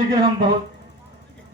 P के हम बहुत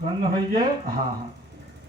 गंद हो गए। हाँ हाँ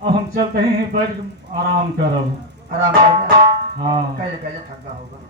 अब हम चलते ही बैठ के आराम करब। आराम करना। हाँ कैसे कैसे थका होगा।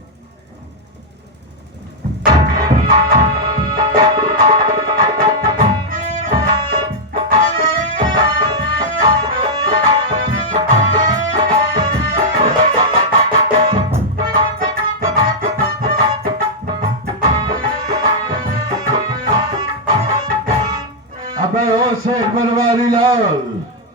अबे ओ शेख बनवारी लाल,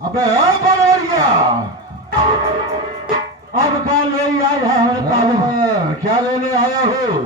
अबे ओ बनवारिया, अब कल ले आया है। क्या लेने आया हो?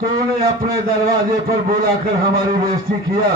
तूने अपने दरवाजे पर बुलाकर हमारी बेइज्जती किया,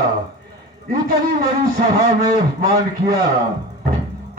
इतनी बड़ी सभा में अपमान किया।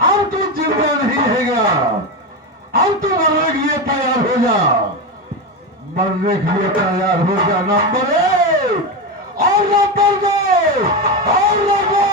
अब तू जिंदा नहीं रहेगा। अब तू मरने के लिए तैयार हो जा, मरने के लिए तैयार हो जा। नंबर 1 और नंबर 2 और नंबर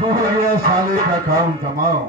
हो गया साले का काम तमाम।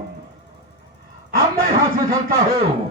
अब मैं यहां से चलता हूं।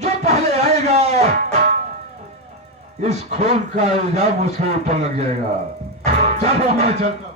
जो पहले आएगा इस खून का इल्जाम उसके ऊपर लग जाएगा। चलो मैं चलता हूं।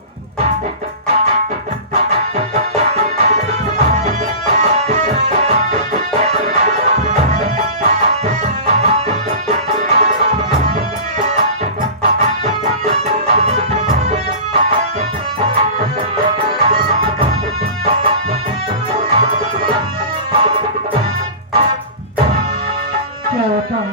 क्या बताऊं,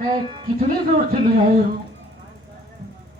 मैं कितनी दूर चली आई हूँ,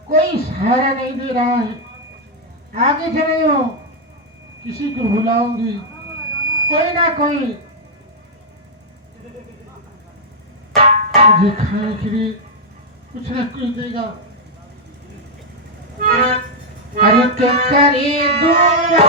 कोई सहारा नहीं दे रहा है। आगे चले हो किसी को बुलाऊंगी, कोई ना कोई मुझे खाने के लिए कुछ ना कुछ देगा। अरे क्या करे दूंगा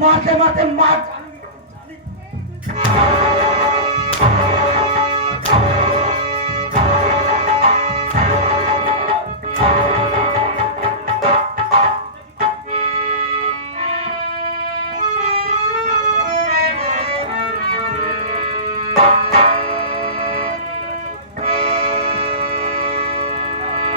मारते मारते मार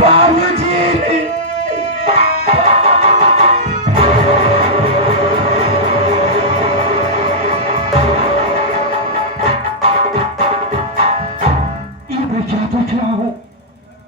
बाबूजी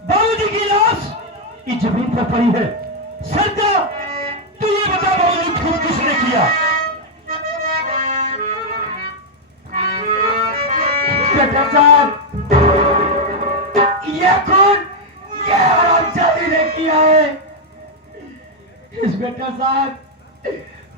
बाबूजी की लाश इस जमीन पर पड़ी है। सरदा, तू ये बता बाबूजी खून किसने किया? बेटा साहब, ये खून ये हरामजादी ने किया है। इस बेटा साहब,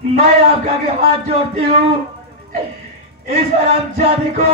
मैं आपका के हाथ जोड़ती हूँ, इस हरामजादी को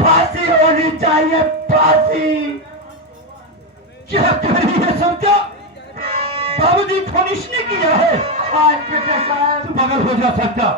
फांसी होनी चाहिए, फांसी। क्या कह रही है सरदा? बाबूजी खून इसने किया है। आज बेटा साहब, तू मगर हो जा सरदा।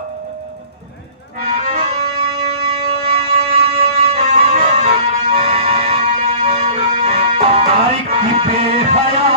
की बेहया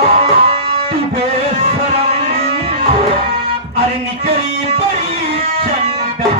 तू बेशरम, अरे निकली बड़ी चंदन।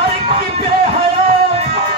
अरे की बेहया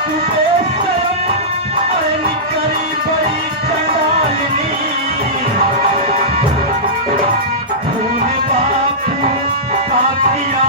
तू बेशरम, अरे निकली बड़ी चंडालिनी। भोले बापू का किया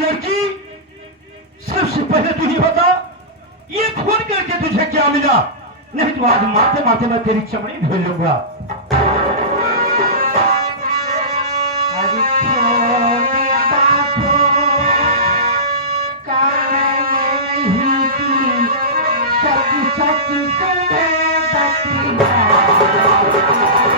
लड़की। सबसे पहले तू ये बता, ये खून करके तुझे क्या मिला? नहीं तो आज मारते मारते मैं तेरी चमड़ी ढूंढ लूंगा।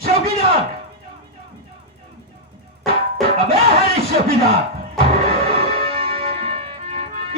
चौकीदार, अबे है चौकीदार,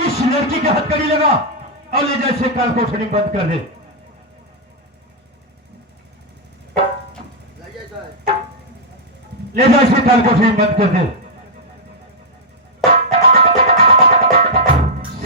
इस लड़की का हथकड़ी लगा और ले जा इसे काल कोठरी बंद कर दे। ले जा इसे काल कोठरी बंद कर दे।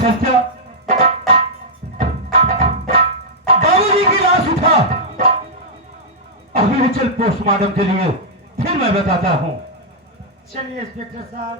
सच्चा बाबूजी की लाश उठा, अभी चल पोस्टमार्टम के लिए, फिर मैं बताता हूं। चलिए इंस्पेक्टर साहब।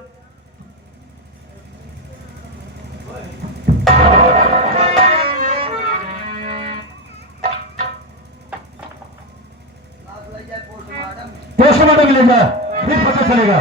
पोस्टमार्टम ले जा, फिर पता चलेगा।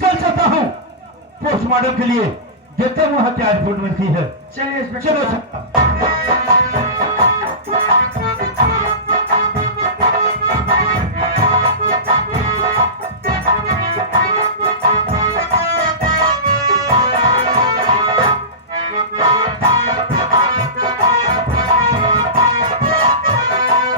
चल सकता हूं पोस्टमार्टम के लिए, देखता हूं वहां क्या रिपोर्ट मिलती है। चलिए चलो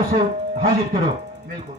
उसे हाजिर करो। बिल्कुल।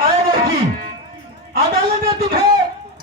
आए लड़की, अदालत ने तुम्हें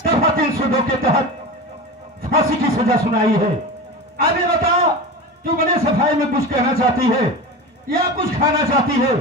दफा 302 के तहत फांसी की सजा सुनाई है। अब ये बता, तू बड़े सफाई में कुछ कहना चाहती है, या कुछ खाना चाहती है,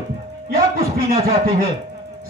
या कुछ पीना चाहती है?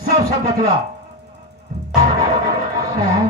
सब बतला। साहब,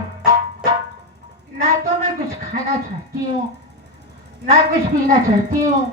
ना तो मैं कुछ खाना चाहती हूँ, ना कुछ पीना चाहती हूँ।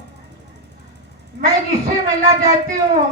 मैं जिससे मिलना चाहती हूँ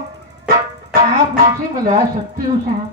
आप मुझसे मिलवा सकती हो साहब।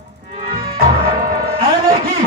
अरे लड़की,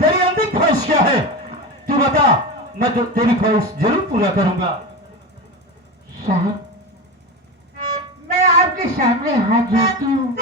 तेरी अंतिम ख्वाहिश क्या है? तू बता, मैं तो तेरी ख्वाहिश जरूर पूरा करूंगा। साहब, मैं आपके सामने हाथ जोड़ती हूँ,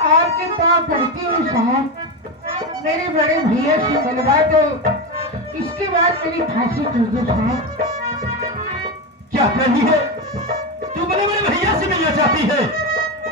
आपके पाँव पड़ती हूँ साहब। मेरे बड़े भैया से मिलवा दो, इसके बाद मेरी फांसी कर दो साहब। क्या कर रही है? तू बड़े बड़े भैया से मिलना चाहती है?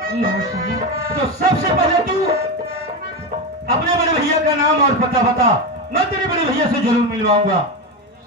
जी हाँ साहब। तो सबसे पहले तू अपने बड़े भैया का नाम और पता बता, मैं तेरे बड़े भैया से जरूर मिलवाऊंगा।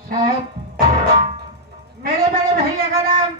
साहब, मेरे बड़े भैया का नाम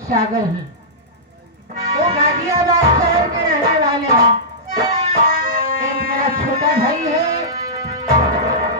सागर है। वो गाजियाबाद शहर के रहने वाले हैं। एक मेरा छोटा भाई है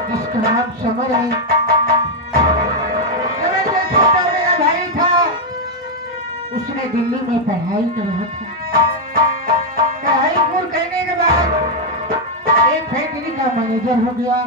जिसका नाम समर है। समर जो छोटा मेरा भाई था, उसने दिल्ली में पढ़ाई करा था। पढ़ाई पूरी करने के बाद एक फैक्ट्री का मैनेजर हो गया।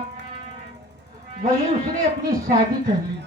वही उसने अपनी शादी कर ली,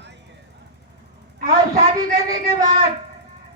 और शादी करने के बाद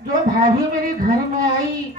जो भाभी मेरे घर में आई,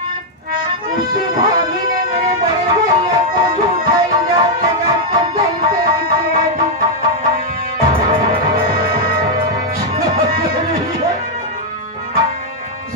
उसी भाभी ने मेरे बड़े भैया को झूठा इल्जाम लगाकर घर से निकलवा दी।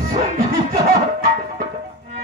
संगीता,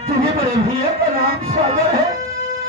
तेरे बड़े भैया का नाम सागर है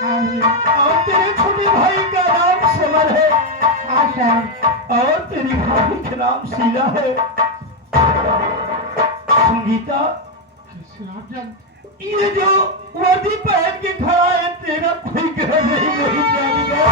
हाँ जी, और तेरे छोटे भाई का नाम समर है हाँ साहब। और तेरी भाभी का नाम शीला है। संगीता, ये जो वर्दी पहन के खड़ा है, तेरा कोई घर नहीं जानेगा।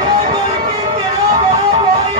ये लड़की तेरा बड़ा भाई।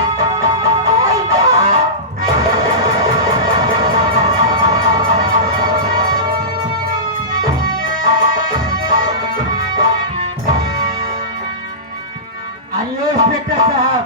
आइए इंस्पेक्टर साहब,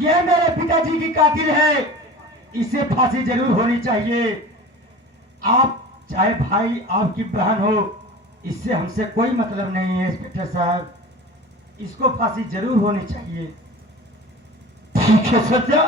ये मेरे पिताजी की कातिल है, इसे फांसी जरूर होनी चाहिए। आप चाहे भाई आपकी बहन हो, इससे हमसे कोई मतलब नहीं है इंस्पेक्टर साहब, इसको फांसी जरूर होनी चाहिए। ठीक है सत्या,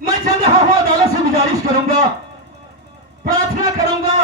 मैं चल रहा हूं, अदालत से गुजारिश करूंगा, प्रार्थना करूंगा,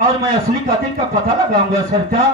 और मैं असली कातिल का पता लगाऊंगा सत्या।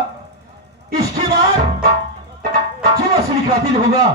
इसके बाद जो असली कातिल होगा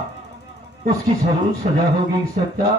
उसकी जरूर सजा होगी सत्या।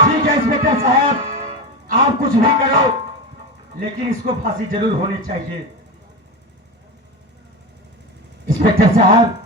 ठीक है इंस्पेक्टर साहब, आप कुछ भी करो, लेकिन इसको फांसी जरूर होनी चाहिए। इंस्पेक्टर साहब,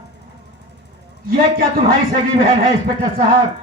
यह क्या तुम्हारी सगी बहन है इंस्पेक्टर साहब?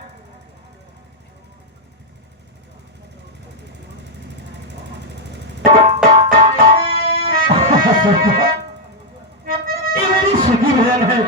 ये मेरी सगी बहन है।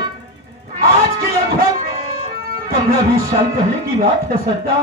आज के लगभग 15-20 साल पहले की बात है सत्या।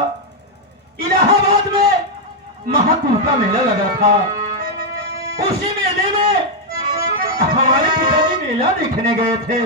इलाहाबाद में महाकुंभ का मेला लगा था। उसी मेले में हमारे पिताजी मेला देखने गए थे।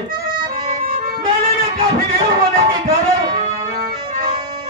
मेले में काफी भीड़ होने के कारण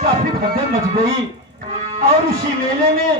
काफी भगदड़ मच गई, और उसी मेले में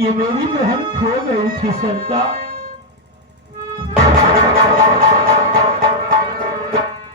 ये मेरी बहन खो गई थी सत्या।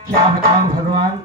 क्या बताऊं भगवान,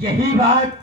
यही बात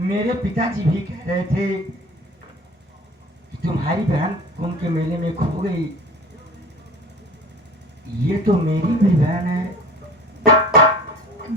मेरे पिताजी भी कह रहे थे कि तुम्हारी बहन कुंभ के मेले में खो गई। ये तो मेरी भी बहन है।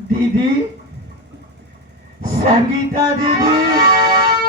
दीदी, संगीता दीदी,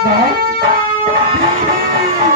दीदी, दीदी।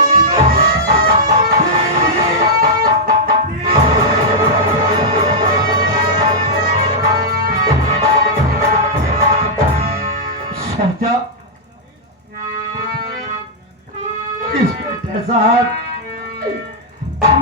इंस्पेक्टर साहब,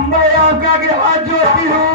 मैं आपका आगे हाथ जोड़ती हूँ,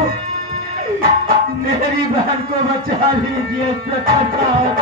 मेरी बहन को बचा लीजिए इंस्पेक्टर साहब,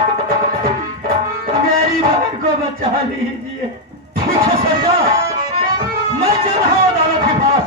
मेरी बहन को बचा लीजिए। ठीक है सरकार, मैं चल रहा हूं अदालत के पास,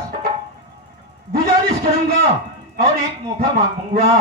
गुजारिश करूंगा और एक मौका मांगूंगा।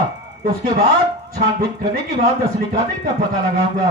उसके बाद छानबीन करने के बाद असली कातिल का पता लगाऊंगा।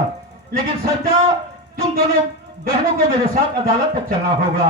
लेकिन सरकार, तुम दोनों बहनों को मेरे साथ अदालत तक चलना होगा।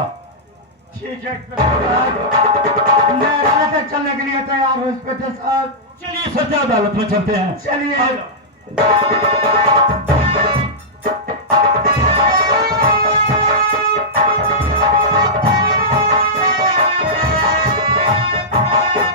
ठीक है इंस्पेक्टर साहब, मैं अदालत तक चलने के लिए तैयार हूँ इंस्पेक्टर साहब। चलिए सरकार, अदालत में चलते हैं। चलिए।